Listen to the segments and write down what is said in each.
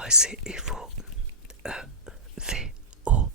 moi c'est Evo, V-O,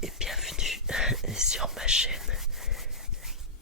et bienvenue sur ma chaîne.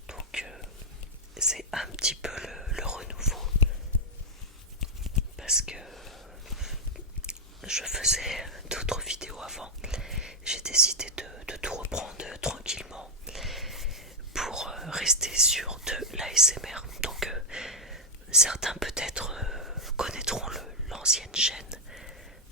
Donc c'est un petit peu le renouveau, parce que je faisais d'autres vidéos avant. J'ai décidé de tout reprendre tranquillement pour rester sur de l'ASMR. Donc certains peut-être connaîtront l'ancienne chaîne.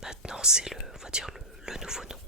Maintenant c'est on va dire le nouveau nom.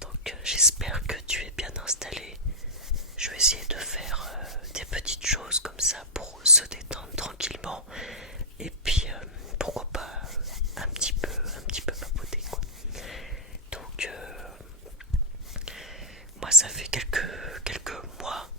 Donc j'espère que tu es bien installé. Je vais essayer de faire des petites choses comme ça pour se détendre tranquillement. Et puis pourquoi pas un petit peu papoter quoi. Donc moi ça fait quelques mois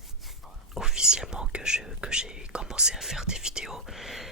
officiellement que j'ai commencé à faire des vidéos.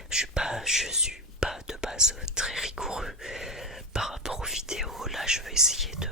Je suis pas de base très rigoureux par rapport aux vidéos. Là je vais essayer de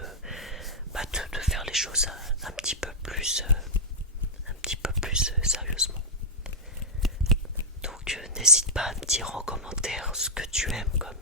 faire les choses un petit peu plus sérieusement. Donc n'hésite pas à me dire en commentaire ce que tu aimes comme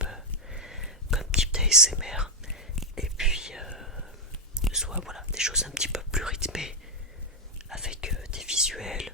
type d'ASMR. Et puis soit voilà, des choses un petit peu plus rythmées avec des visuels.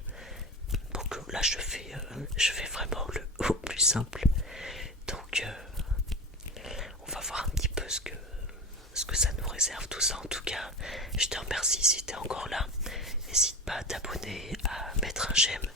Donc là je fais vraiment le au plus simple. Donc on va voir un petit peu ce que ça nous réserve tout ça. En tout cas, je te remercie si tu es encore là. N'hésite pas à t'abonner, à mettre un j'aime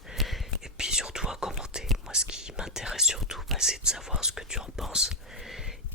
et puis surtout à commenter. Moi ce qui m'intéresse surtout, c'est de savoir ce que tu en penses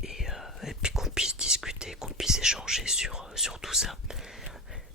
et puis qu'on puisse discuter, qu'on puisse échanger sur tout ça.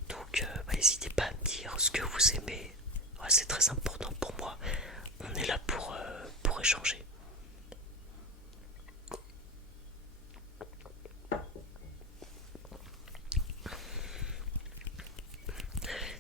Donc n'hésitez pas à me dire ce que vous aimez. Ouais, c'est très important pour moi. On est là pour échanger.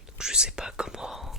Donc je sais pas comment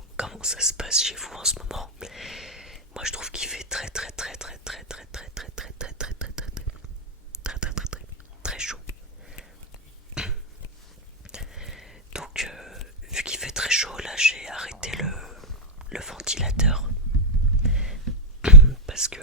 ça se passe chez vous en ce moment. Moi je trouve qu'il fait très très très très très très très très très très très très très très très très très très chaud. Donc vu qu'il fait très chaud, là j'ai arrêté le ventilateur parce que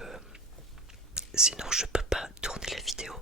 sinon je peux pas tourner la vidéo.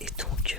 Et donc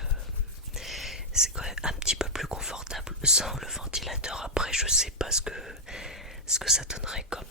c'est quand même un petit peu plus confortable sans le ventilateur. Après je sais pas ce que ça donnerait comme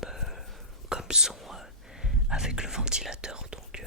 son avec le ventilateur. Donc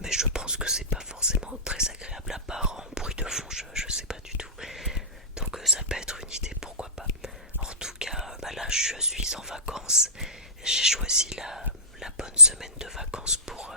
mais je pense que c'est pas forcément très agréable à part en bruit de fond, je sais pas du tout. Donc ça peut être une idée, pourquoi pas. En tout cas, là je suis en vacances. J'ai choisi la bonne semaine de vacances pour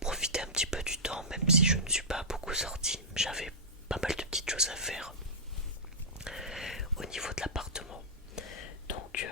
profiter un petit peu du temps, même si je ne suis pas beaucoup sorti. J'avais pas mal de petites choses à faire au niveau de l'appartement. Donc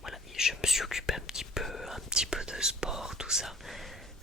voilà, je me suis occupé un petit peu de sport, tout ça.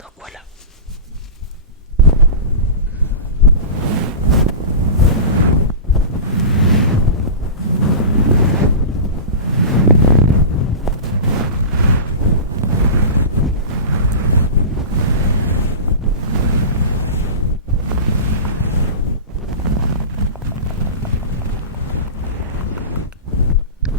Donc voilà.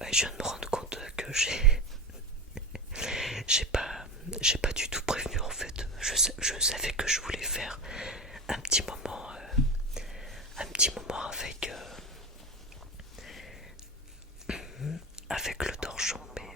Ouais, je viens de me rendre compte que j'ai pas j'ai pas du tout prévenu en fait. Je savais que je voulais faire un petit moment avec le torchon, mais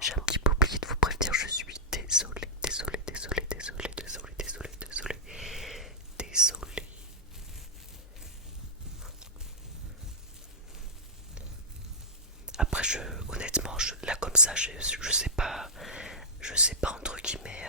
j'ai un petit peu oublié de vous prévenir. Je suis désolé, désolé, désolé, désolé, désolé, désolé, désolé, désolé. Après, honnêtement, là comme ça, je sais pas entre guillemets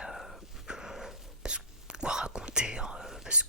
raconter, hein, parce que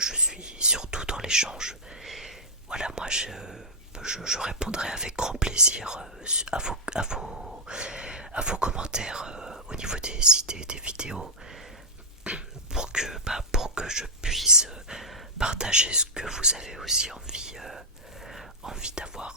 je suis surtout dans l'échange. Voilà, moi je répondrai avec grand plaisir à vos commentaires au niveau des idées, des vidéos, pour que je puisse partager ce que vous avez aussi envie d'avoir.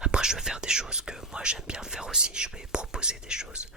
Après, je vais faire des choses que moi j'aime bien faire aussi, je vais proposer des choses.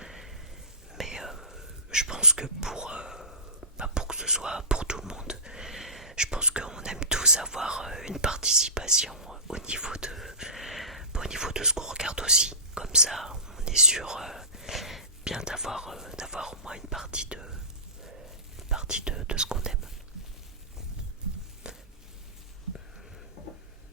Mais je pense que pour que ce soit pour tout le monde, je pense qu'on aime tous avoir une participation au niveau de ce qu'on regarde aussi. Comme ça, on est sûr bien d'avoir au moins une partie de ce qu'on aime.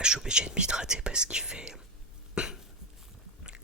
Je suis obligé de m'hydrater parce il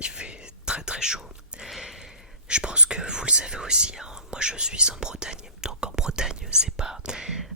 fait très très chaud. Je pense que vous le savez aussi, hein, moi je suis en Bretagne, donc en Bretagne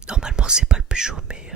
normalement c'est pas le plus chaud, mais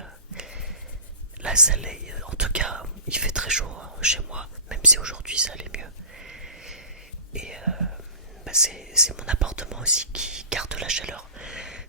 là ça l'est. En tout cas, il fait très chaud hein, chez moi, même si aujourd'hui ça allait mieux. Et c'est mon appartement aussi qui garde la chaleur,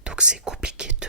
donc c'est compliqué de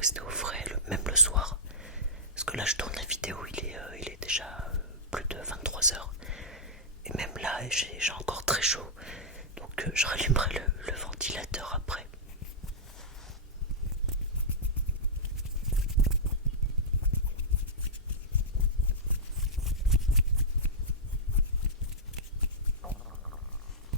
rester au frais, même le soir. Parce que là, je tourne la vidéo, il est déjà plus de 23 h. Et même là, j'ai encore très chaud. Donc, je rallumerai le ventilateur après.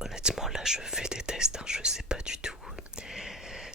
Honnêtement, là, je fais des tests. Hein, je sais pas du tout.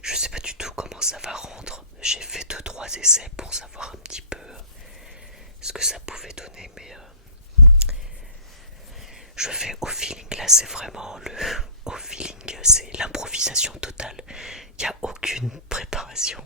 Je sais pas du tout comment ça va rendre. J'ai fait 2-3 essais pour savoir un petit peu ce que ça pouvait donner, mais je fais au feeling. Là, c'est vraiment au feeling, c'est l'improvisation totale. Il n'y a aucune préparation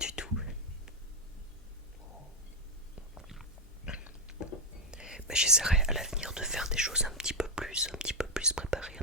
du tout. Mais j'essaierai à l'avenir de faire des choses un petit peu plus préparées, ou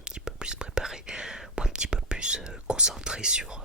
un petit peu plus concentrées sur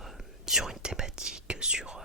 une thématique, sur,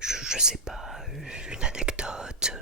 je sais pas, une anecdote,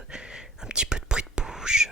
un petit peu de bruit de bouche,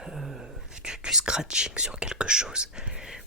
du scratching sur quelque chose.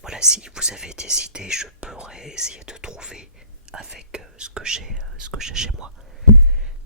Voilà, si vous avez des idées, je pourrais essayer de trouver avec ce que j'ai chez moi.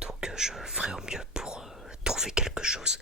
Donc je ferai au mieux pour trouver quelque chose.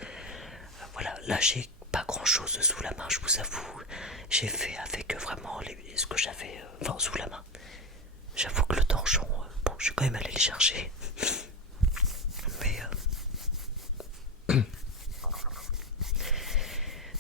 Voilà, là j'ai pas grand chose sous la main, je vous avoue. J'ai fait avec vraiment ce que j'avais sous la main. J'avoue que le torchon, bon, je suis quand même allé le chercher. Mais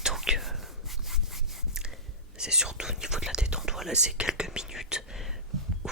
donc c'est surtout au niveau de la détente. Voilà, c'est quelques minutes où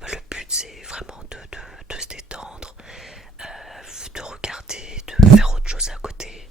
le but c'est vraiment de se détendre, de regarder, de faire autre chose à côté.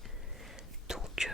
Donc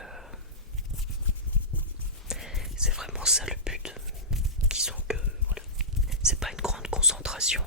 c'est vraiment ça le but. Disons que voilà, c'est pas une grande concentration,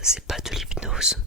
c'est pas de l'hypnose,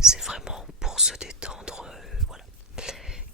c'est vraiment pour se détendre, voilà.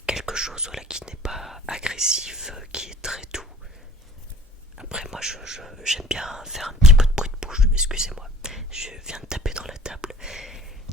Quelque chose voilà, qui n'est pas agressif, qui est très doux. Après moi j'aime bien faire un petit peu de bruit de bouche, excusez-moi, je viens de taper dans la table.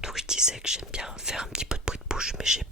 Donc je disais que j'aime bien faire un petit peu de bruit de bouche, mais j'ai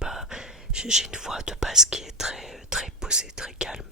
une voix de base qui est très, très posée, très calme.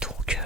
Donc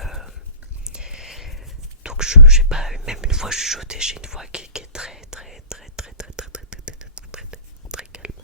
j'ai pas même une voix chuchotée, j'ai une voix qui est très très très très très très très très très très très très calme.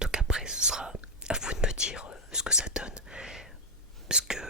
Donc après ce sera à vous de me dire ce que ça donne,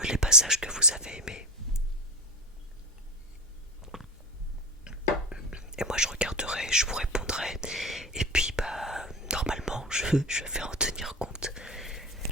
les passages que vous avez aimés. Et moi je regarderai, je vous répondrai. Et puis normalement je vais en tenir compte.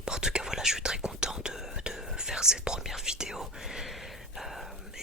En tout cas voilà, je suis très content de faire cette première vidéo.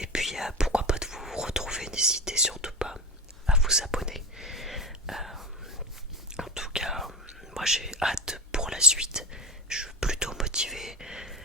Et puis pourquoi pas de vous retrouver, n'hésitez surtout pas à vous abonner. En tout cas, moi j'ai hâte pour la suite. Je suis plutôt motivé.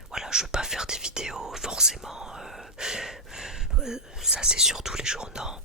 Voilà, je veux pas faire des vidéos forcément. Ça c'est sur tous les jours, non.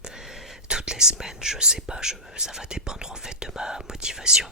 Toutes les semaines, je sais pas, ça va dépendre en fait de ma motivation.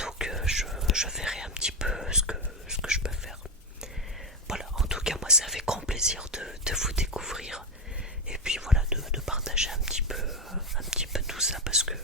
Donc je verrai un petit peu ce que je peux faire. Voilà, en tout cas moi ça fait grand plaisir de vous découvrir. Et puis voilà, de partager un petit peu tout ça, parce que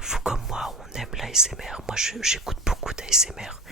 vous comme moi, on aime l'ASMR. Moi j'écoute beaucoup d'ASMR.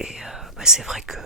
Et c'est vrai que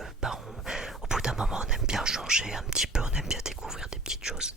au bout d'un moment on aime bien changer un petit peu, on aime bien découvrir des petites choses,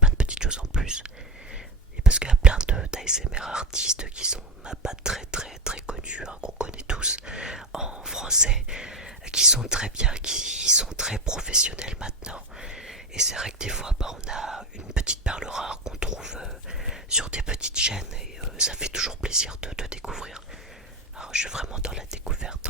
plein de petites choses en plus. Et parce qu'il y a plein d'ASMR artistes qui sont pas très très très connus, hein, qu'on connaît tous en français, qui sont très bien, qui sont très professionnels maintenant. Et c'est vrai que des fois on a une petite perle rare qu'on trouve sur des petites chaînes, et ça fait toujours plaisir de découvrir. Alors je suis vraiment dans la découverte,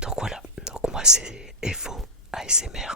Donc voilà, donc moi c'est Evo ASMR.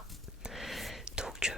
Donc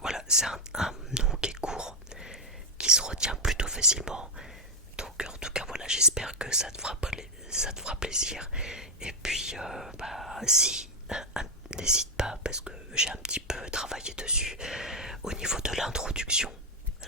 voilà, c'est un nom qui est court, qui se retient plutôt facilement. Donc en tout cas voilà, j'espère que ça te fera plaisir. Et puis si, n'hésite pas, parce que j'ai un petit peu travaillé dessus au niveau de l'introduction.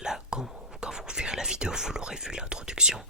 Là quand vous verrez la vidéo, vous l'aurez vu, l'introduction.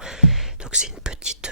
Donc c'est une petite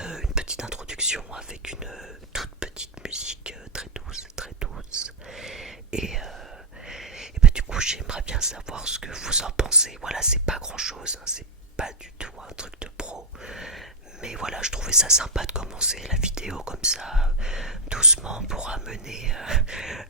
introduction avec une toute petite musique très douce, très douce. Et bah du coup j'aimerais bien savoir ce que vous en pensez. Voilà, c'est pas grand chose, hein, c'est pas du tout un truc de pro. Mais voilà, je trouvais ça sympa de commencer la vidéo comme ça, doucement, pour amener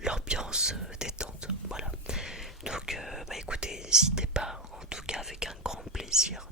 l'ambiance détente. Voilà. Donc écoutez, n'hésitez pas, en tout cas avec un grand plaisir.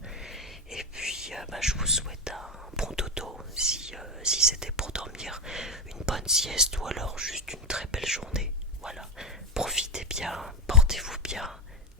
Et puis je vous souhaite un bon dodo si c'était pour dormir, une bonne sieste, ou alors juste une très belle journée. Voilà. Profitez bien, portez-vous bien.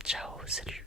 Ciao, salut.